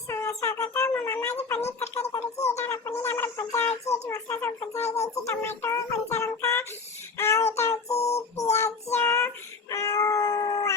ସ୍ୱାଗତ। ମୋ ମାମା ଆଜି ପନିର ତରକାରୀ କରୁଛି। ଏଇଟା ହେଲା ପନିର ଆମର ଭଜା ଅଛି। ଏଠି ମସଲା ସବୁ ଭଜା ହେଇଯାଇଛି, ଟମାଟୋ, କଞ୍ଚା ଲଙ୍କା, ଆଉ ଏଇଟା ହଉଛି ପିଆଜ, ଆଉ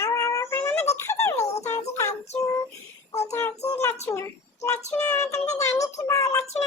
କଣ ମାମା ଦେଖାଯାଉନି, ଏଇଟା ହଉଛି କାଜୁ, ଏଇଟା ହଉଛି ଲସୁଣ। ତମେ ତ ଜାଣିଥିବ ଲସୁଣ।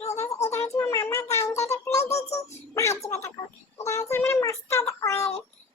ଏଇଟା ହଉଛି ମୋ ମାମା ଗ୍ରାଇଣ୍ଡରରେ ପୁରେଇ ଦେଇଛି, ଭାଜିବ ତାକୁ। ଏଇଟା ହଉଛି ଆମର ମଷ୍ଟାର୍ଡ ଅଏଲ,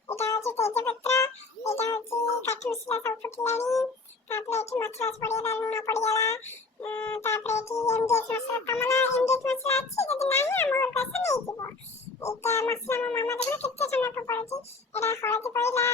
ଏଇଟା ହଉଛି ତେଜପତ୍ର, ଏଇଟା ହଉଛି କାଠ ମସଲା ସବୁ ଫୁଟିଲାଣି। ତାପରେ ଏଠି ମସଲା ପଡ଼ିଗଲା, ଲୁଣ ପଡ଼ିଗଲା। ତାପରେ ଏଠି ଏମଡିଏଚ୍ ମସଲା, ତମର ଏମଡିଏଚ୍ ମସଲା ଅଛି? ଯଦି ନାହିଁ ଆମ ଘରକୁ ଆସ ନେଇଯିବ। ଏଇଟା ମସଲା ମୋ ମାମା ଦେଖୁନ କେତେ ଟମାଟୋ ପଡୁଛି। ଏଇଟା ହଳଦୀ ପଡ଼ିଲା,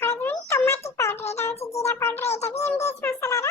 ହଳଦୀ ମାନେ ଟମାଟିକ ପାଉଡର, ଏଇଟା ହଉଛି ଜିରା ପାଉଡର, ଏଇଟା ବି ଏମଡିଏଚ୍ ମସଲାର।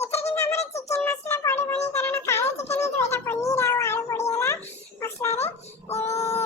ଏଥିରେ କିନ୍ତୁ ଆମର ଚିକେନ ମସଲା ପଡ଼ିବନି, କାରଣ କାଳେ ଚିକେନ ହେଇଥିବ। ଏଇଟା ପନିର ଆଉ ଆଳୁ ପଡ଼ିଗଲା ମସଲାରେ।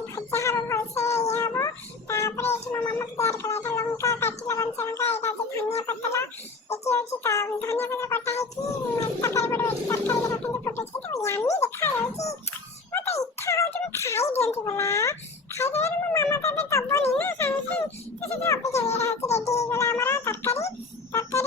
ଭଜା ହବ, ଭଲସେ ଇଏ ହବ। ତାପରେ ଏଠି ମୋ ମାମା ତିଆରି କଲା, ଏଇଟା ଲଙ୍କା କାଟିଲା, କଞ୍ଚା ଲଙ୍କା, ଏଇଟା ହଉଛି ଧନିଆ ପତ୍ର, ଏଠି ହଉଛି ଧନିଆ ପତ୍ର କଟା ହେଇକି ତରକାରୀ ପଡ଼ିବ। ଏଠି ତରକାରୀ ଦେଖ କେମିତି ଫୁଟୁଛି, କେତେ ୟାମି ଦେଖାଯାଉଛି। ମତେ ଇଚ୍ଛା ହଉଛି ମୁଁ ଖାଇଦିଅନ୍ତି ବୋଲା, ଖାଇଦେବାରେ ମୋ ମାମା ତ ଏବେ ଦବନି ନା ସାଙ୍ଗେ ସାଙ୍ଗେ, ତ ସେଥିପାଇଁ ଅପେକ୍ଷା। ଏଇଟା ହଉଛି ରେଡି ହେଇଗଲା ଆମର ତରକାରୀ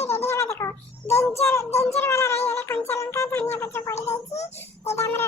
ରେଡି ହେଲା। ଦେଖ ଡେଞ୍ଜର ବାଲା ରହିଗଲା, କଞ୍ଚା ଲଙ୍କା ଧନିଆ ପତ୍ର ପଡ଼ିଯାଇଛି। ଏଇଟା ଆମର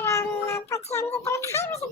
ପଛରେ ଆମେ ଯେତେବେଳେ ଖାଇବୁ ସେ